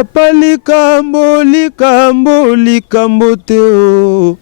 papa likambo likambo likambo te o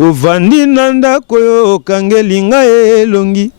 ovandi na ndako yo okangeli ngai elongi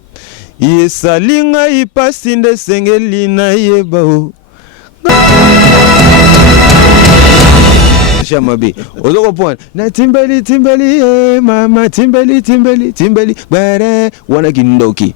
esali ngai pasi nde esengeli nayeba o Chamabi ozoko point na timbeli timbeli mama timbeli timbeli timbeli bare wana kindoki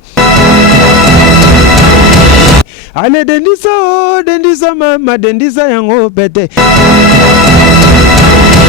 ale dendisa o dendisa mama dendisa yango pete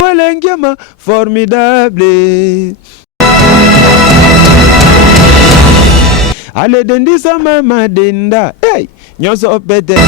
walengema formidable ale dendisa mama denda hey nyoso pete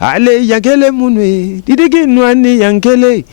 ale yankele munwe didigi nwani yankele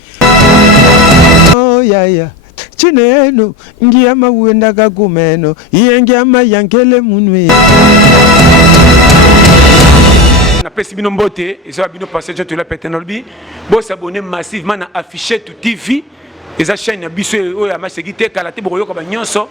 oh ya chineno ngiyama wenda kakumeno yengiyama yankele munwe na pesi bino mbote ezala bino passage to la petenolobi bo s'abonner massivement na afficher tout TV eza chaîne ya biso oyo ya masegite kala te bokoyoka ba nyonso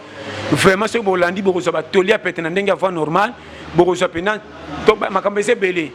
vraiment so bolandi bokozwa batoli ya pete na ndenge ya voix normal bokozwa pena to makambo ezebele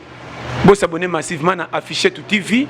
bo s'abonner massivement na afficher tout TV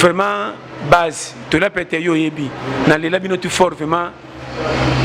vraiment base to la pete yo yebi na lela bino tu fort vraiment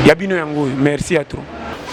ya bino yango merci à trop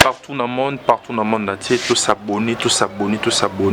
partout dans le monde entier, tout s'abonner,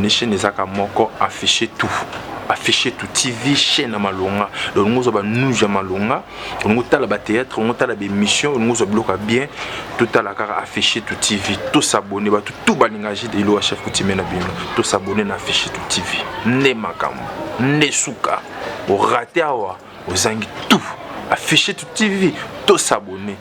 chaîne Ezaka Moko, afficher tout TV, chaîne à Malonga, donc nous avons nous à Malonga, nous avons le théâtre, nous avons des missions, nous avons bien, tout à la cara afficher tout TV, tout s'abonner, tout balingager de l'eau à chef coutumier na bino, tout s'abonner na afficher tout TV, ne makam, ne souka, au raté awa, aux zangi tout. Afficher tout TV, tous s'abonner,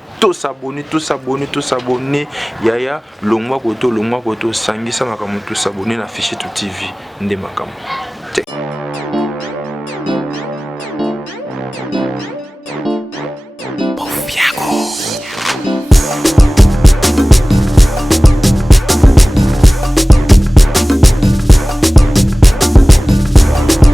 yaya, longwa koto, sangi sa makamu, tous s'abonner, afficher tout TV, nde makamu.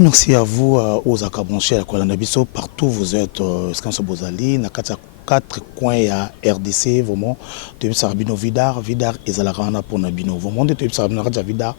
Merci à vous aux Akabonchés à Kuala Nabiso, partout vous êtes, Skanso Bozali, Nakata 4 coins à RDC, vraiment, tu Sarabino Vidar et Zalarana pour Nabino, vraiment, tu Sarabino Vidar,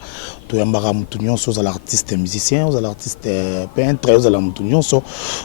tu Yambara Moutounion, aux artistes musiciens, aux artistes peintres, aux Alamoutunion,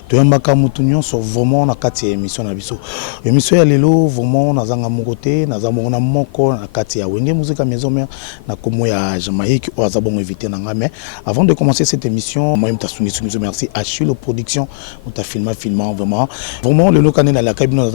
tu Yambaka Moutounion, vraiment, Nakati émission Nabiso. Émission Yalelo, vraiment, Nazanga Mogote, Nazamona Moko, Nakati Wenge, musique à maison mère, Nakomo ya Jamaïque, ou Azabon évité Nangame. Avant de commencer cette émission, moi, je te merci à Achille Production, on t'a filmant vraiment, le local à la cabine.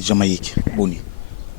Jamaïque. Boni.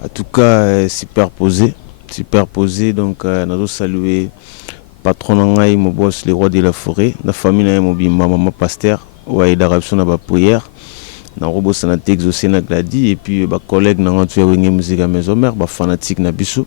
En tout cas, superposé, donc nous allons saluer patron Nangaï, mon boss, les rois de la forêt, la famille Naïmobi, maman pasteur, ouais, d'Arabson à la prière, na robot sanate exaucé na gladi, et puis bah collègue na rentré wenge musique à maison mère, bah fanatique na biso,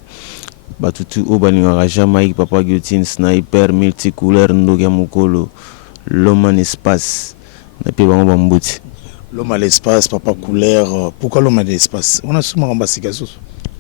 bah tout au baninga Jamaïque, papa guillotine, sniper, multicouleur, ndoga mukolo, l'homme en espace, na pe bango bambouti. L'homme à l'espace, papa couleur. Pourquoi l'homme à l'espace? On a souvent ramassé Gassous.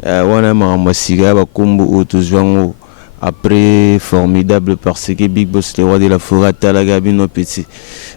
On a ramassé Combo Autozwango. Après, formidable parce que Big Boss, le roi de la forêt, Talagabino Petit.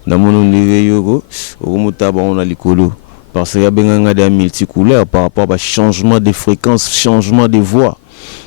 Dans mon yogo, on a l'écolo. Parce qu'il y a des multicouleurs par rapport à changement de fréquence, changement de voix.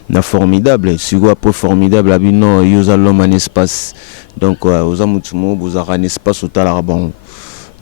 Na formidable, si vous avez formidable, abino, yosa l'homme en espace. Donc, aux amoutoumo, vous avez un espace au talaraban.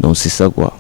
Donc, c'est ça quoi.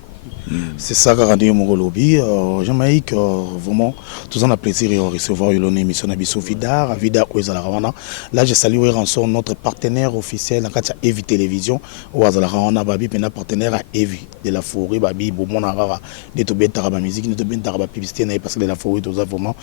C'est ça qu'a rendu mon lobby. Jamaïque, vraiment, tous en a plaisir de recevoir une émission Nabiso Vidar Ouezalarawana. Là, je salue Rançon, notre partenaire officiel dans Evi Télévision. Ouezalarawana, Babi, maintenant partenaire à Evi de la forêt, Babi, Bomonara, de Tobé Taraba musique, de Tobé Taraba publicité, parce que de la forêt, tout ça vraiment.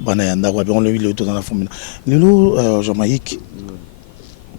Banayanda, on l'a vu le tout dans la famille. Le Jamaïque,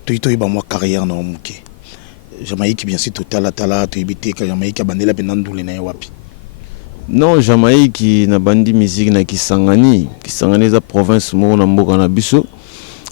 tu as eu ma carrière dans mon quai. Jamaïque bien sûr tala tu éviter que Jamaïque abandonne la ndule na wapi. Non, Jamaïque na bandi musique na Kisangani za province mo na mboka na biso.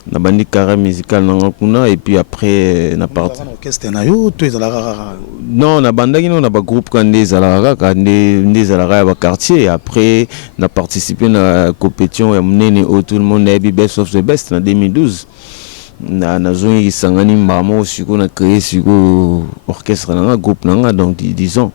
Na bandi carré musical na kuna et puis après na parti. Orchestre na yo to ezala. Non, na bandaki no na ba groupe kande ezala kande ezala ba quartier après na participé na compétition ya mnene au tout le monde na best of the best en 2012. nazongi kisangani mbamo siko na créer siko orchestre nanga groupe nanga donc disons.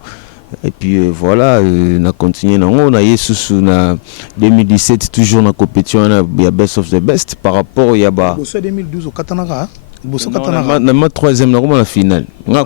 Et puis voilà, on a continué. On a eu na 2017 toujours na compétition na Best of the Best par rapport à Yaba. Bosso 2012 au Katanaga. Bosso Katanaga. Na ma troisième na la finale. Na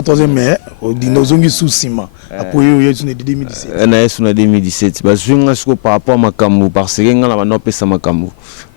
troisième mais au dinozongi sous ciment. Après il y a 2017. Na yesu na 2017. Parce que par rapport à Makambu parce que ngala na pesa Makambu.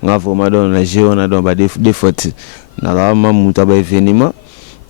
Nga vraiment dans la géo na dans des fautes. Na la mamuta ba événement.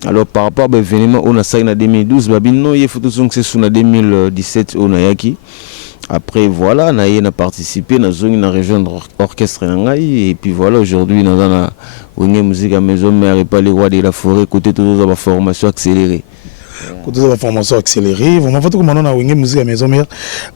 Alors par rapport à l'événement, on a ça en 2012, babino il faut tout c'est sur 2017 on a yaki. Après voilà, on a participé dans une région d'orchestre et puis voilà aujourd'hui dans la musique à maison mère et pas les rois de la forêt côté toujours la formation accélérée. Côté de la formation accélérée, vraiment fait comment on a une musique à maison mère.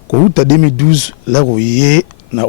Quand 2012 là où il est na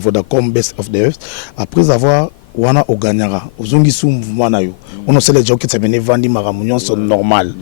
Vodacom Best of the Best après avoir wana oganyara ozongi su mouvement na yo on sait les gens qui s'amènent vandi maramunion sont normal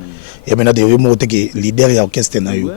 et maintenant des mots que leader ya orchestre na yo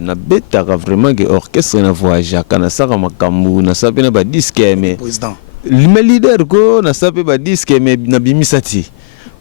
na beta vraiment que orchestre na voyage kana saka makambu na sapena ba disque mais président le leader ko na sape ba disque mais na bimisati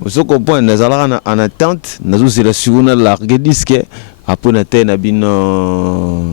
osoko point na zalaka en attente na zo la suguna largue disque après na tena bino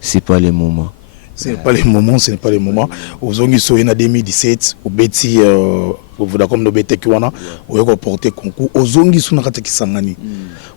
c'est pas le moment. Ce n'est pas les moments, ce n'est pas les moments. Aux Ongiso en 2017, au Betty, au Vodacom de Betekiwana, au Yoko porté concours. Aux Ongiso n'a pas été sangani.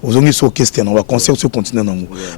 Aux Ongiso orchestre, on va concert sur le continent.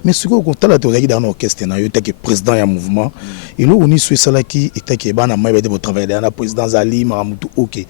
Mais ce qu'on a la théorie dans l'orchestre, il y a président du mouvement. Et là, on est sur ça qui était qui est ban à maïbe de travailler dans la président Zali, Maramutu, ok.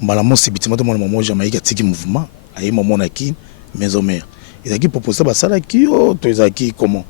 Malamon, c'est bêtement de mon moment Jamaïque a tiré mouvement. Aïe, maman Naki, maison mère. Il a qui proposé ça là qui, oh, tu as qui comment?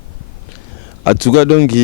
En tout cas, donc,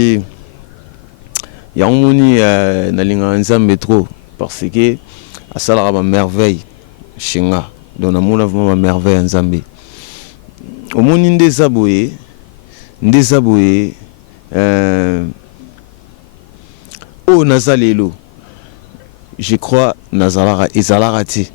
Yamoni na linga nzambe trop parce que à ça la merveille chinga donc na mona vraiment merveille nzambe au moni ndezaboye oh nazalelo je crois nazalara ezalara ti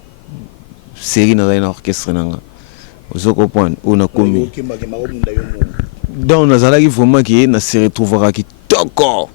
série na orchestre nanga ozoko point on a commis donc nazalaki vraiment qui na se retrouvera qui toko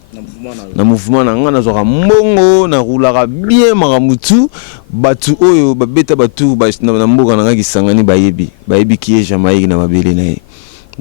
na mouvement na nga nazwaka mbongo na roulaka bien maramutu batu oyo babeta batu na mboka na nga kisangani bayebi ki ye Jamaïque na mabele na ye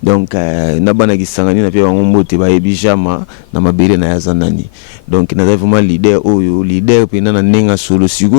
donc na bana kisangani na pe bango mbote bayebi jama na mabele na ya zanani donc na vraiment leader oyo leader pe na nenga solo siko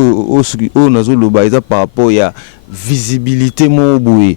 o nazoloba eza par rapport ya visibilité mo boye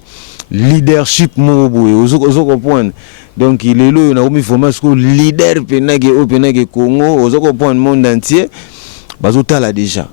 leadership mo boye ozo comprendre donc il est là on a vraiment ce leader penage Congo ozo comprendre monde entier bazotala déjà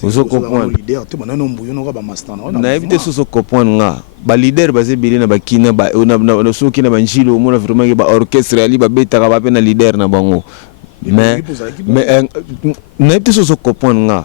ozo comprendre leader te bana nombuyo no ba master na éviter so comprendre nga ba leader bazé belé na bakina ba na so kina banjilo mona vraiment ke ba orchestre ali ba betaka ba pe na leader na bango mais na éviter so comprendre nga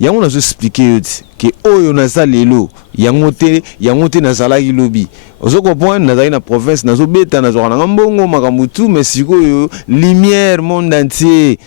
yango nazo expliquer que oyo naza lelo yango te nazalaki lobi ozo comprendre nazali na province nazo beta nazo na mbongo makamutu mais sikoyo lumière monde entier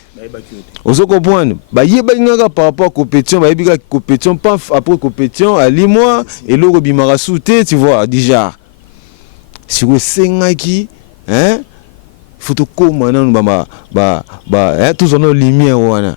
ozo comprendre ba yeba ngaka par rapport à compétition ba yebika compétition pas après compétition ali moi et loko bimara souté tu vois déjà siko sengaki hein photo koma na ba tous on lumière wana.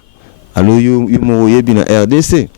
Alors, il y a RDC,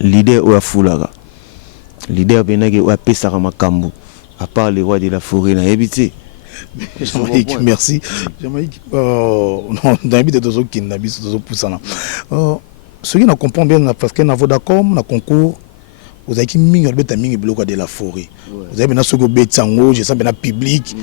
leader ou à Foulaga, leader benage ou à Pesarama Kambu, à part les rois de la forêt, n'a évité. Jamaïque, merci. Jamaïque, non, d'habitude, de ceux qui n'habitent pas pour ça. Ceux qui ne comprennent bien, parce que dans Vodacom, dans concours, vous avez qui mingol beta mingi bloc de la forêt. Vous avez bien ceux qui bêtent sango, je sens bien public,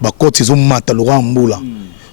bah quand ils ont matalora mbola.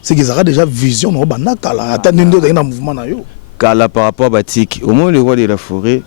C'est qu'ils ont déjà vision, non, bah nakala, attendez nous dans un mouvement na yo. Kala par rapport à Batik, au moins le roi de la forêt,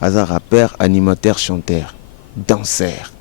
a un rappeur, animateur, chanteur, danseur.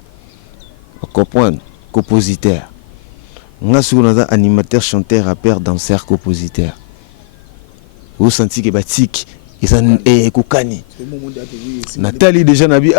Vous comprenez? Compositeur. On a souvent un animateur, chanteur, rappeur, danseur, compositeur. Vous sentez que Batik, ils ont un koukani. Nathalie déjà n'a dit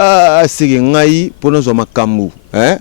c'est ngai pour nous makambu, hein?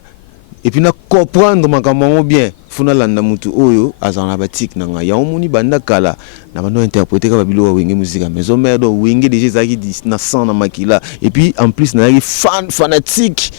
Et puis na comprendre makambu bien. Funa landa mutu oyo azana batik nanga ya omuni banda kala na bando interpréter ka babilo wenge musique maison mère do wenge déjà zaki na sang na makila et puis en plus na fan fanatique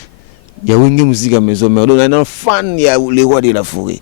ya wenge musique maison mère do na fan ya les rois de la forêt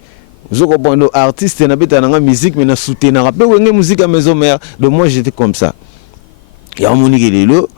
Vous comprenez, artiste na beta na musique mais na soutenir après wenge musique à maison mère. Donc moi j'étais comme ça. Ya Monique Lelo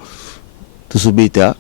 tout ce beta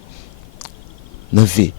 na vie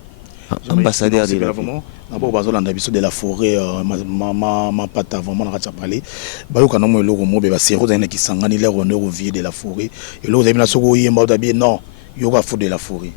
ambassadeur de la vraiment d'abord bazola ndabiso de la forêt ma pata vraiment na kacha parler bayo kana mo eloko mo be ba sero na kisangani le ronde au vie de la forêt et là vous avez na soko yemba dabi non yoga fou de la forêt.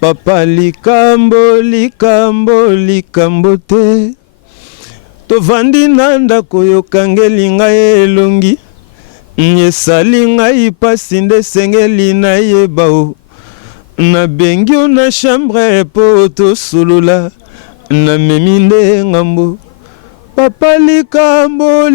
Papa likambo te tovandi na ndako yokangeli ngai elongi nyesali ngai pasi nde sengeli nayeba o nabengi o na chambre po tosolola namemi nde ngambo papa likambo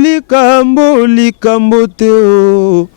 te o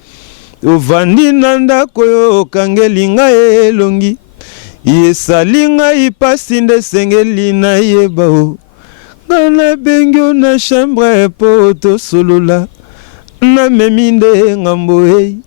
tovandi na ndako yokangeli ngai elongi yesali ngai pasi nde sengeli nayeba o ngana bengi na chambre po tosolola namemi nde ngambo ei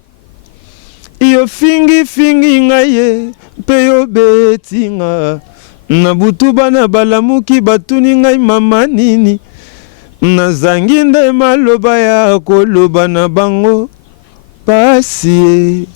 yo fingi ngai mpe yo beti nga na butu bana balamuki batuni ngai mama nini nazangi nde maloba ya koloba na bango pasi.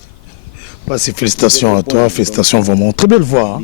Félicitations à toi, félicitations vraiment. Très belle voix.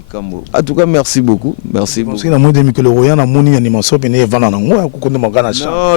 En tout cas, merci beaucoup. Merci beaucoup. Parce que la moindre que le royaume a mon animation, puis il va dans le non,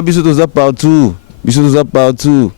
bisous tous partout. Bisous tous partout.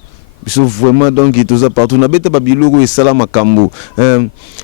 Bisous vraiment donc tous partout. Na bete babilogo et salama kambo.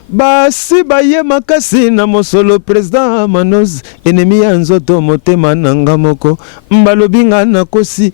Basi baye makasi na mosolo président Manoz ennemi anzoto motema nanga moko mbalobinga nakosi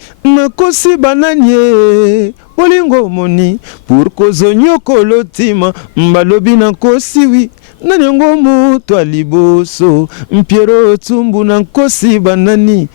bananye olingo moni pour kozonyoko lotima mbalobi nakosi wi nanyango mutu aliboso mpiero tumbu nakosi banani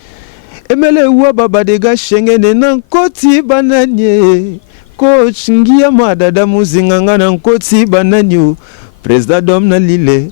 emele wa baba dega shengene nankoti bananye coach ngia madada muzinga na nkoti banani président dom na lile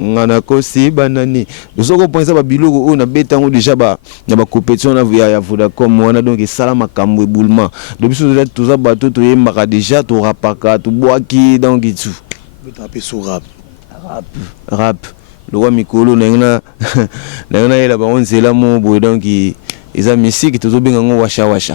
ngana kosi banani dosoko pensa ba biloko o na betango déjà ba na ba compétition na ya Vodacom wana donc sala makambo éboulement depuis so toza bato to yembaka déjà to rapaka to boaki donc itu taper sur rap le roi mikolo na ela ba onzela mo boy donc isa musique to zo benga ngo washa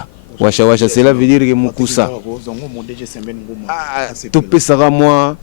cela veut dire que mukusa to pesara moi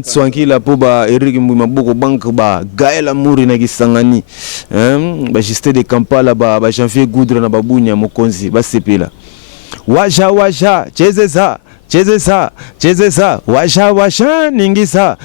tranquille po ba Eric Mbuma boko banque ba Gaël Amouri na kisangani ba Justin de Kampala ba Janvier Goudre na babunya mokonzi ba sepela washa chezeza washa ningisa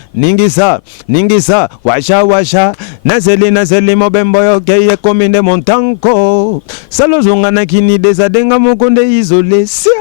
washa nazeli mobembo yoke kominde montanko salozonga na kini desadenga mokonde isolé sia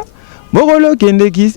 Mogolo kendeki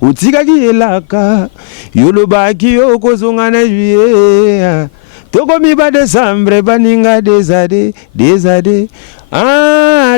utikaki elaka yolobaki okozonga na juillet tokomi ba décembre baninga desade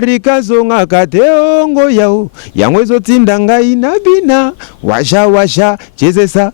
rikazonga kate ongo yao yango ezotinda ngai na bina washa chezesa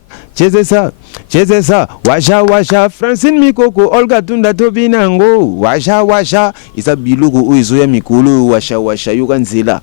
washa Francine Mikoko Olga Tunda tobinango washa isa biloko oyo ezoya mikolo washa yoka nzela.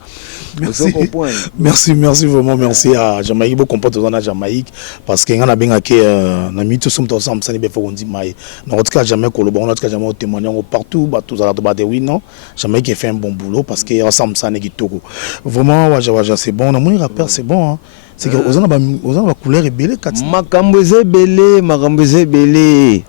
Merci vraiment, merci à Jamaïque, beaucoup comporte dans la Jamaïque, parce qu'il y a un bien qui na mitu sommes ensemble, ça n'est pas on dit mais dans notre cas jamais collaborons, notre cas jamais témoignons partout, tous à la oui non, Jamaïque fait un bon boulot parce que ensemble ça n'est qui Togo. Vraiment waja c'est bon, mon rappeur c'est bon hein. C'est que aux gens la couleur est belle quatre. Makamboze belé,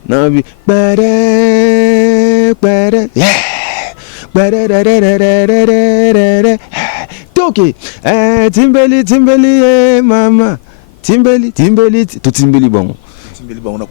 nabi bare Toki, timbeli, mama, timbeli, to timbeli bon. Timbeli bon, on a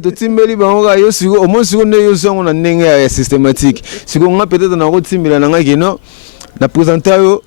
to timbeli bon, yo sigo, au moins sigo ne yo son on a nenga systématique. Sigo on a peut-être na route timbeli nanga geno, na présenter yo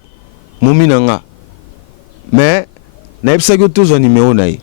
momi nanga. Mais na epsa go toujours numéro na ye.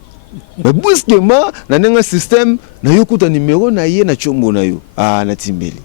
Mais brusquement na nenga système na yo kuta numéro na ye na chombo na yo. Na timbeli.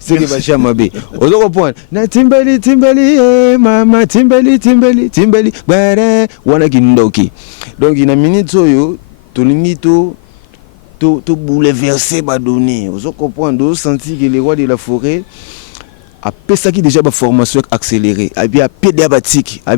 C'est que bachia mabe ozoko point na timbeli mama timbeli bare wana kindoki donc ina minute oyo tolingi to bouleverser ba donner ozoko point do sentir que les rois de la forêt a pesaki déjà ba formation accélérée a bien pédiabatique a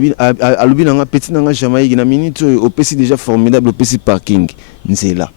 lobi nanga petit nanga Jamaïque na minute oyo opesi déjà formidable opesi parking nzela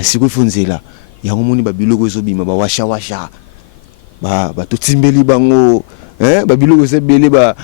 siko fonzela yango moni ba biloko ezobima ba washa ba totimbeli bango ba biloko ezebele ba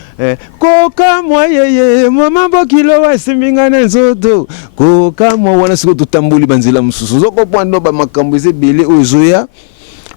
koka mwa yeye mama bokilo wasimbinga na nzoto koka mwa wana siko totamboli banzela mususu zokopwando ba makambo ezebele oyo ezoya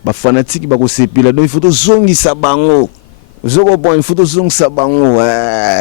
ba fanatiki bakosepela donc il faut tozongisa bango zokopwanda il faut tozongisa bango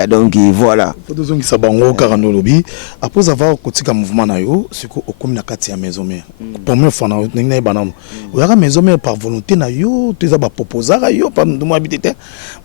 donc voilà il faut tozongisa bango kaka nolobi après avoir kotika mouvement na yo siko okomi na kati ya maison mère première fois na ndenge banamo oyaka maison mère par volonté na yo teza ba proposaka yo par ndimo habité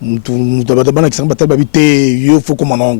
mutu bana kisanga batal babité yo faut comme na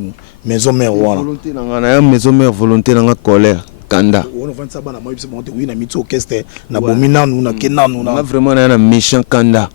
maison mère wana volonté na ngana ya maison mère volonté na nga colère kanda on va ça bana moi c'est bon oui na mito orchestre na bomina na kenanu na vraiment na méchant kanda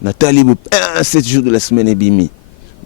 Nathalie 7 jours de la semaine ebimi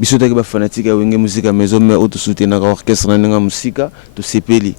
biso taki ba fanatique ya wenge musique à maison mais auto soutenir na orchestre na nga musika to sepeli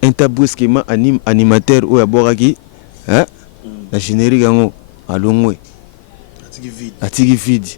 intabouskema animateur o ya boraki la générique ngo alongwe atiki vide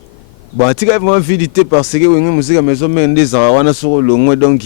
bon atika vraiment vide te parce que wenge musique à maison mais ndeza wana soko longwe donc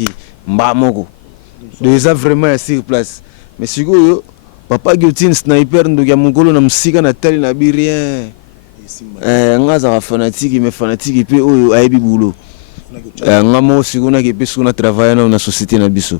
mba moko déjà vraiment à sur place mais sikoyo papa Guiltine sniper ndoki ya mukolo na musika na tali na bi rien ngaza fanatique mais fanatique pe oyo ayebi boulot ngamo sikuna ke pe suna travailler na société na biso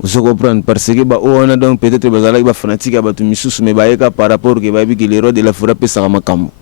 vous comprendre parce que ba on a donc peut-être bazala ba fanatique ba tu misusu mais ba eka par rapport que ba bi que les rois de la forêt pe sa makambo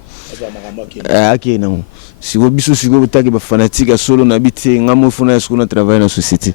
ok non si vous biso si vous taki ba fanatique solo na biti ngamo funa sikuna travailler na société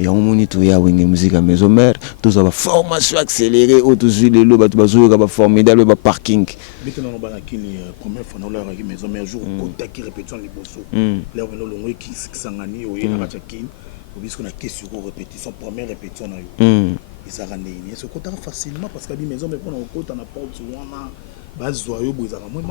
et on monitor ya wenge musique à maison mère tous ba formation accélérée autour de lo ba tu bazo ka ba formidable ba parking bito na ba kini première fois na la maison mère jour contact qui répétition les bosso là on lo ngwe ki sangani o yena ba chakini obisco na question répétition première répétition na yo ça rend ni ce côté facilement parce que la maison mais pour on côté na porte wana bazoyo bozaka moi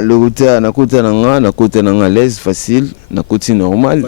le côté na côté na l'aise facile na côté normal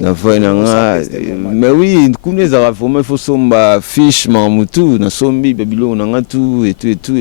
na voix na mais oui kuna za vraiment il faut somba fiche mamutu na sombi babilo na tout et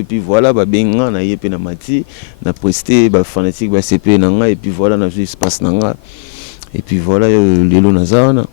puis voilà ba benga na yepe na mati na prester ba fanatique ba CP na et puis voilà na juste passe na et puis voilà lelo na zana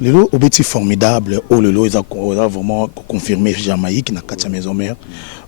lelo obeti formidable oh lelo ils a vraiment confirmé Jamaïque na katia maison mère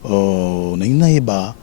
na inaeba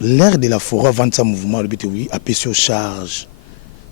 l'air de la forêt avant ça mouvement le biti oui appuyé sur charge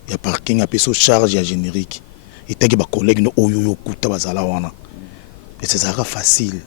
il y a parking appuyé sur charge il y a générique et tagi ba collègue no oyo kuta bazala wana et c'est ça facile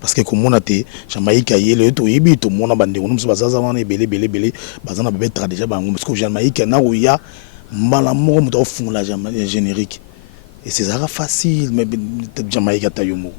parce que comme on a été Jamaïque yele to yibi to mona bande on muso bazaza wana belé bazana bebe tra déjà bango parce que Jamaïque na oya mbala moko muto ofungula générique et c'est ça facile mais Jamaïque atayomo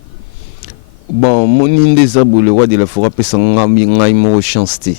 bon moni ndeza le roi de la forêt pesa ngai mo chance te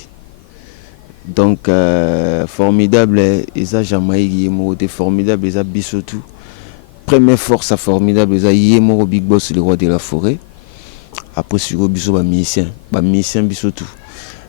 donc formidable eza Jamaïque yemo de formidable eza biso tout première force à formidable eza yemo big boss le roi de la forêt après sur biso ba musicien biso tout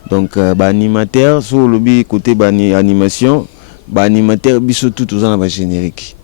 donc ba animateur sur le bi côté ba animation ba animateur biso tout aux ba générique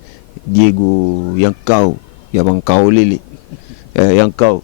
Diego Yankao Yabankao lele Yankao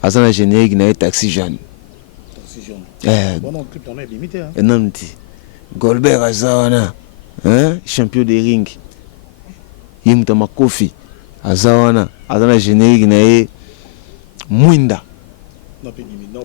azana générique na taxi jaune bon clip on est limité non Goldberg azana champion de ring yimta makofi azana générique na Mwinda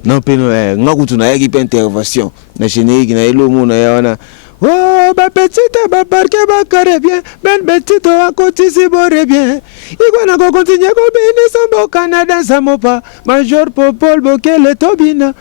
non peno ngakutu na yaki intervention na générique na elo mona yana oh ba petite ba parquet ba carré bien ben petite a côté si boré bien igwana ko continuer ko bini sambo Canada samopa major Popol Bokele Tobina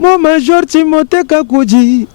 mo major Timothée Kakuji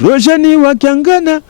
Rojani Wakiangana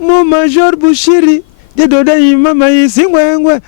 mo major Bushiri de doda mama isingwengwe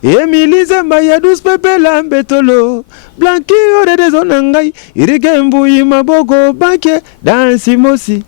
Emily Zemba ya douce pepe lambetolo Blanqui ore de zonangai irike mbuyi maboko banke dansi mosi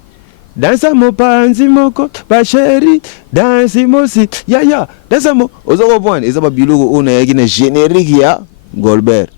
dansa mopa nzimoko basheri dansi mosi ya dansa mo ozoko point ezaba biloko ona yaki na générique ya Goldberg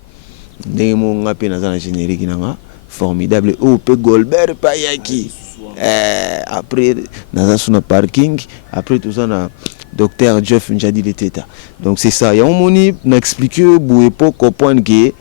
ndenge mo ngape na zana générique nanga formidable o pe Goldberg pa yaki après na suna parking après tout ça na docteur Jeff Njadi le teta donc c'est ça ya moni na expliquer bu époque au point que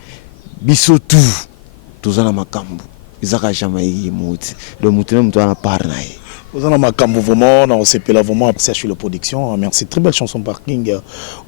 biso tout ça na makambo izaka Jamaïque moti donc mutu na mutu na parna Vous en avez un vraiment, on s'est fait vraiment apprécié sur la production. Merci. Très belle chanson Parking.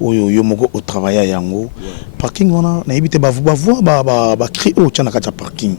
Au travail à Yango. Parking, on a évité de voir créer au Tchanakacha Parking.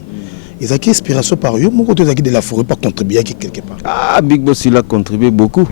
Ils ont inspiration par eux. Mon côté de la forêt pas contribuer quelque part. Ah, Big Boss, il a contribué beaucoup.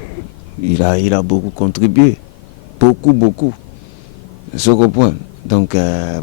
Il a beaucoup contribué. Beaucoup. Je comprends. Donc,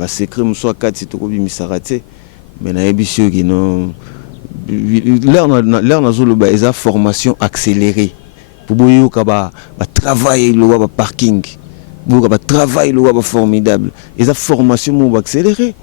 c'est que je suis à 4 sites de Misarate. Mais il y a des choses qui n'ont. Là, on a une formation accélérée. Pour travailler le parking. Pour travailler le formidable. Et la formation accélérée.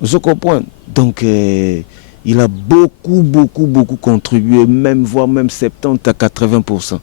Je comprends. Donc, il a beaucoup contribué, voire même 70 à 80%.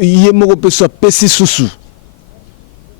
Il est mort pour PC sous.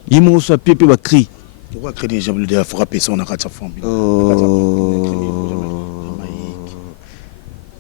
Il est mort sur pied pour cri. Pourquoi créer des gens de la forêt on a quatre femmes.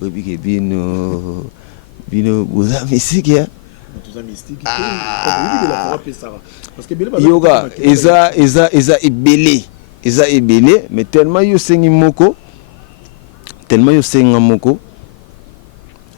Oui, Bino, vous avez ici qui est. Yoga, Eza ebele, mais tellement yo sengi moko,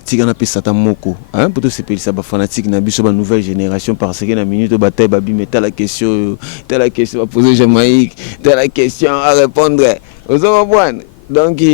tika na pesata moko, hein, pour tout ce pays ça ba fanatique na biso ba nouvelle génération parce que na minute bataille babi mais telle la question à poser Jamaïque, telle la question à répondre. Vous comprenez? Donc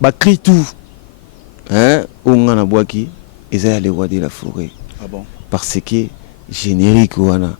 ba cri tout, hein, on a boaki. Ils ont les rois de la forêt. Ah bon? Parce que générique wana,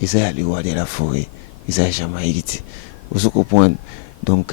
ils ont les rois de la forêt. Ils ont Jamaïque. Vous comprenez? Donc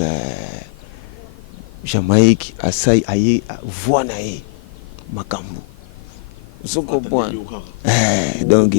Jamaïque a ça aye voix nae makambu. Vous comprenez? Donc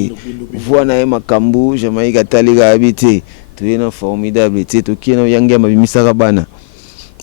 voix nae makambu, Jamaïque a taliga habité. Tu es formidable, tu es qui est yanga mabimisa bana.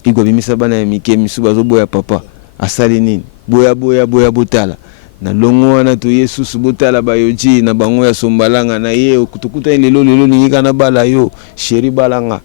Igo bimisa bana mike misuba zo boya papa. Asalinini. Boya botala na longo wana to Yesu botala bayoji na bango ya sombalanga na ye kutukuta lelo ninga na bala yo sheri balanga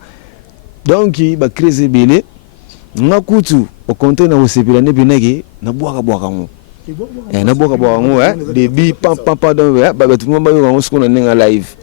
donc ba crise belé ngakutu o compter na osepela ne binaki na bwaka ngo na bwaka ngo debi pam donc ba tout monde ba yo ngo skona ninga live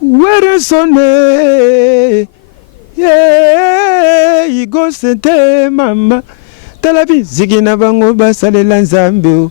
where sonne yeah igo sente mama tala miziki na bango basalela nzambe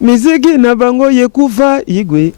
miziki na bango yekufa igwe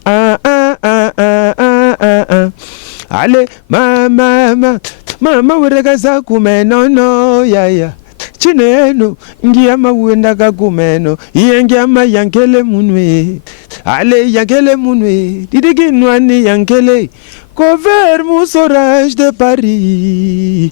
ale mama werekaza kumeno yaya chineno ngiyama wendaka kumeno ngiyama yankele munwe ale yankele munwe didiginwani yankele couvert mon orage de Paris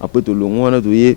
après tout le monde tu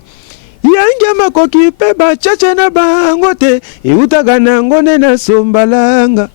yange makoki pe ba chache na bango te eutaga na ngone na sombalanga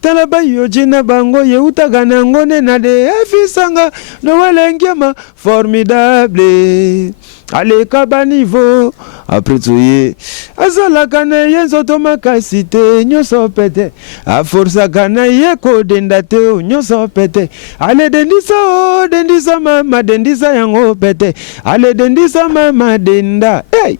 tala bayo jina bango eutaga na ngone na de efisanga no walengema formidable ale kaba niveau après tout azala kana yenzo to makasite nyoso pete a força kana yeko dendate nyoso pete ale dendisa mama dendisa yango pete ale dendisa mama denda hey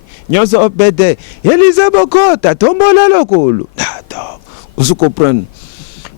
nyoso pete Elisa Bokota tombola lokolo nada vous comprenez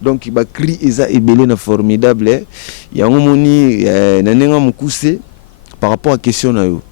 donc ba cri eza ebele na formidable yango moni na nenga mukuse par rapport à question na yo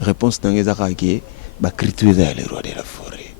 réponse n'engeza kake ba kritu eza les rois de la forêt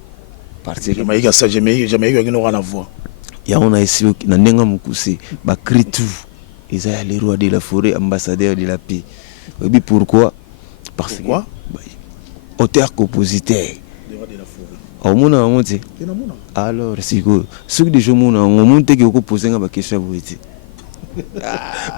parce que Jamaïque ça jamais qui n'aura voix ya on a ici na nenga mukuse ba kritu eza les rois de la forêt ambassadeur de la paix. Oui pourquoi parce que auteur compositeur les rois de la forêt au mona monte alors c'est quoi ce que des gens mona on monte que ko poser nga ba question boiti.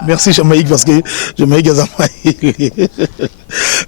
Merci Jamaïque parce que Jamaïque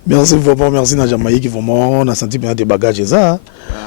merci vraiment merci na Jamaïque vraiment on a senti bien des bagages ça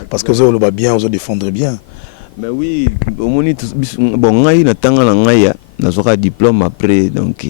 parce que on va bien on défendre bien mais oui au moni bon ngai na tanga na ngai na zoka diplôme après donc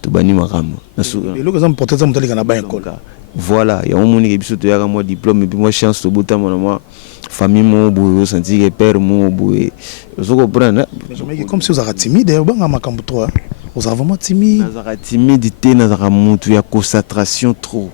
to bani makambo na su et le exemple porter ça motali kana ba école voilà il y a un moni ke biso to yaka moi diplôme et puis moi chance to bota moi famille mon boy senti que père mon boy je comprends mais comme si vous êtes timide banga makambo toi vous êtes vraiment timide nazaka timidité nazaka mutu ya concentration trop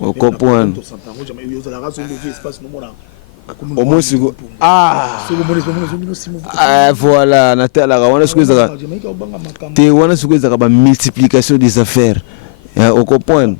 on comprend au moins siko voilà natala wana siko ezaka te wana siko ezaka ba multiplication des affaires au comprendre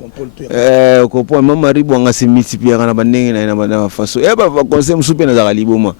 mama ribwanga se multiplier kana bandenge na ba façon ba conseil musupe na zaka liboma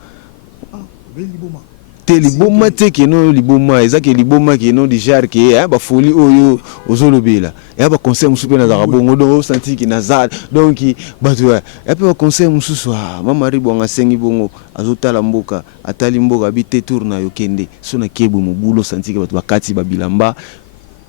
te liboma te ke no liboma ezaki liboma ke no déjà ke ba folie oyo ozolobela ba conseil musupe na zaka bongo donc senti ki nazal donc ba tu ba conseil mususu mama ribwanga sengi bongo azotala mboka atali mboka bite tour na yo kende so na kebo mo bulo senti ke ba kati ba bilamba.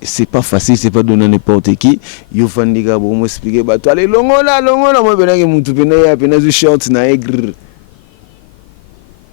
C'est pas facile, c'est pas donner n'importe qui. Yo fandiga bon m'expliquer ba to aller longola moi benaki mutu pena ya pena zu short na aigre.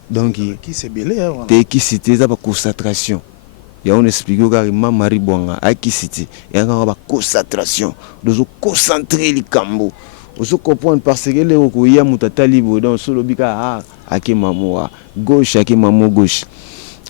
Donc qui c'est belé hein. Te qui cité ça ba concentration. Ya on explique carrément Marie Bonga a qui cité. Ya nga ba concentration. Dozo concentrer les cambo. Ozo comprendre parce que les ko ya mutata libre donc solo bika ake mamo gauche ake mamo gauche.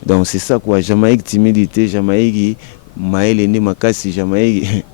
Donc c'est ça quoi, Jamaïque timidité, Jamaïque maele ni makasi Jamaïque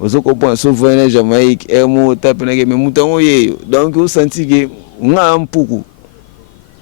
ozo comprendre so voyez Jamaïque et mo tape na ke me mutango yeyo donc o senti que nga mpuku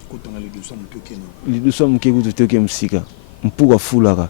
kotanga li duso mkeku tutoke msika mpuku afulaka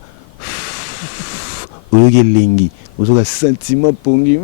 oyoke lengi ozo ka sentiment pongi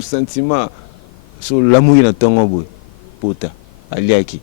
sentiment so l'amour na tongo boy pota aliaki.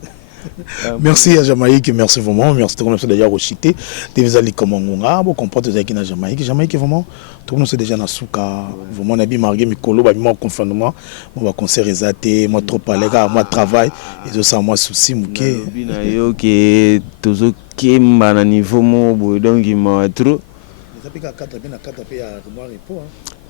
Merci à Jamaïque, merci vraiment, merci tout le monde d'ailleurs recité. Des allés comme on a, bon comporte avec la Jamaïque, Jamaïque vraiment, tout le monde c'est déjà na souka, vraiment on a bien marqué Mikolo, bah moi confinement, on va concert résaté, moi trop parler, moi travail, et ça moi souci mouké. Bina yo que tozo kemba na niveau mo donc il m'a trop.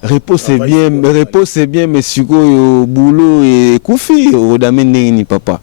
Repos c'est bien, mais suko boulot et koufi au damene ni papa.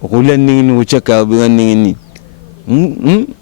Roula nini uchaka nini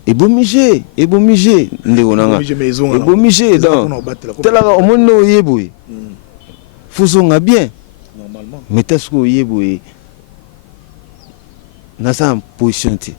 ebomije ndeko nanga ebomije donc tela omono yebo fuzonga bien normalement mais est-ce que yebo na sa position ti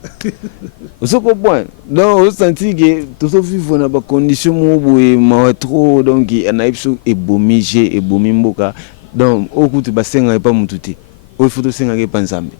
osoko point donc on senti que tout ça vivre na ba condition mo boye ma trop donc na ipso ebomije ebomimboka donc okutu basenga pas mututi o faut senga ke panzambe.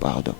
Pardon.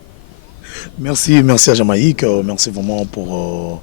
Merci à Jamaïque, merci vraiment pour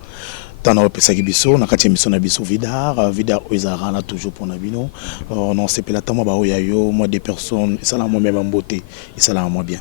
Tana Pesagibiso, Nakati Mission Nabiso Vidar Oizara là toujours pour Nabino. Non, c'est pas la tama ba oyayo, moi des personnes, et ça là moi même en beauté, et ça là moi bien.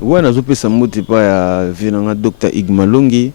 Ouais, na zope sa moté pa ya venanga Dr Igmalongi,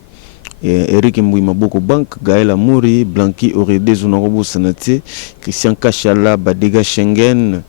Eric Mbouima Boko Bank, Gaël Amouri, Blanqui Oredé Zonarobo Sanate, Christian Kachala, Badega Schengen.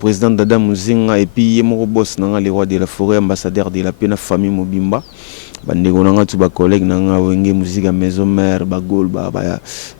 Président Dada Muzinga et puis Yemoro Boss nanga les rois de la forêt, ambassadeur de la paix na famille Mobimba bandeko nanga tu ba collègue nanga wenge musique à maison mère ba gol ba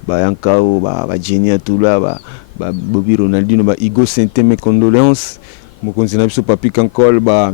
yankao ba Genia Tula ba Bobby Ronaldinho ba Igo Sainte mes condoléances mo continue biso papi kankol ba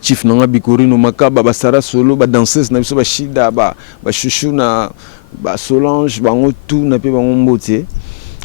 chief nanga Bikorino Makaba ba Sara Solo ba danseuse na biso ba Shida ba chouchou na ba Solange ba ngotu na pe ba ngombote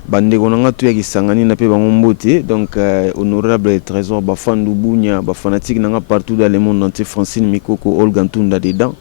bandeko nanga tu ya kisangani na pe bango mbote donc honorable trésor bafandu bunya ba fanatique nanga partout dans le monde entier Francine Mikoko Olga Ntunda dedans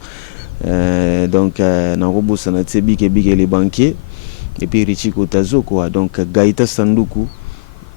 donc na robo sanate bike les banquiers et puis Richie Kotazo quoi donc Gaïta Sanduku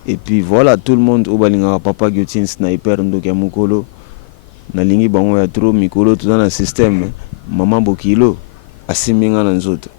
et puis voilà tout le monde au balinga papa Gyotin sniper ndoka mukolo na lingi bango ya trop mikolo tout dans le système maman Bokilo asiminga na nzoto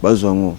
bazwango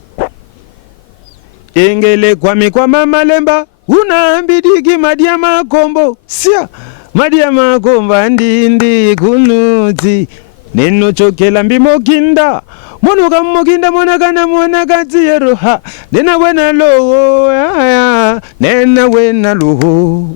engele kwa mama lemba unaambidiki madiama kombo sia madiama komba ndindi kunuti neno chokela mbimokinda monoka mokinda monaka tiyeroha nena wena loho ya nena wena loho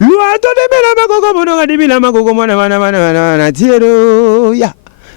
luato debela makoko monoka dibila makoko mwana tiyero ya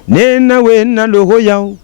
nena wena loho yao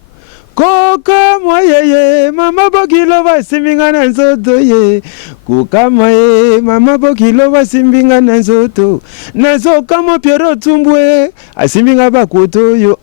Koka moye mama bokilo basimbinga na nzoto ye Koka moye mama bokilo basimbinga na nzoto Nazoka mo Piero Tumbwe asimbinga bakoto yo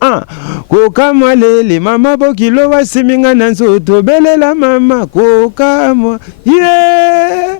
Koka malele mama bokilo basimbinga na nzoto belela mama koka mo yeah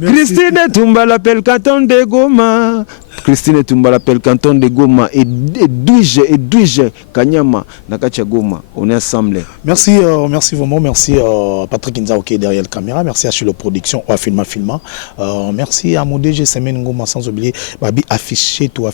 Christine Tumba l'appelle Katon de Goma Christine Tumbala appelle canton de Goma et Douige Kanyama Nakacha Goma. On est ensemble. Merci, merci vraiment. Merci Patrick Nzao qui est derrière la caméra. Merci à Chilo Production, à Filma. Merci à mon DG Semen Ngoma sans oublier. Babi affiché tout,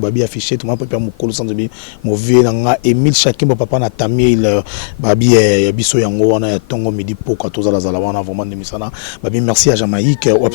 Babi affiché tout. Moi, papa Mokolo sans oublier. Mon vieux Nanga, Emile Chakim, papa Natamil, Babi Biso Yango, on a Tongo Midi Poka, Toza la Zalawana, vraiment de Misana. Babi, merci à Jamaïque, on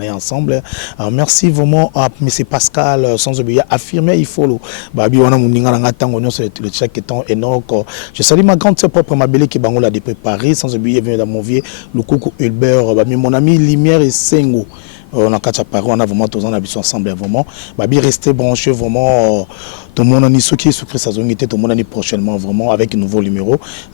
est ensemble. Merci vraiment à M. Pascal, sans oublier, affirmer, il faut. Babi, on a mon Ninga Tango, le chaque temps, et donc, je salue ma grande sœur propre, ma belle qui bango l'a préparé, sans oublier, venu dans mon vieux, le coucou Hulbert, Babi, mon ami Lumière et Sengo. On a quatre appareils, on a vraiment tous ensemble, vraiment. Babi, restez branchés, vraiment. Tout le monde a ce qui est secret, ça zone, tout le monde a prochainement, vraiment, avec un nouveau numéro.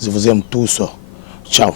Je vous aime tous. Ciao.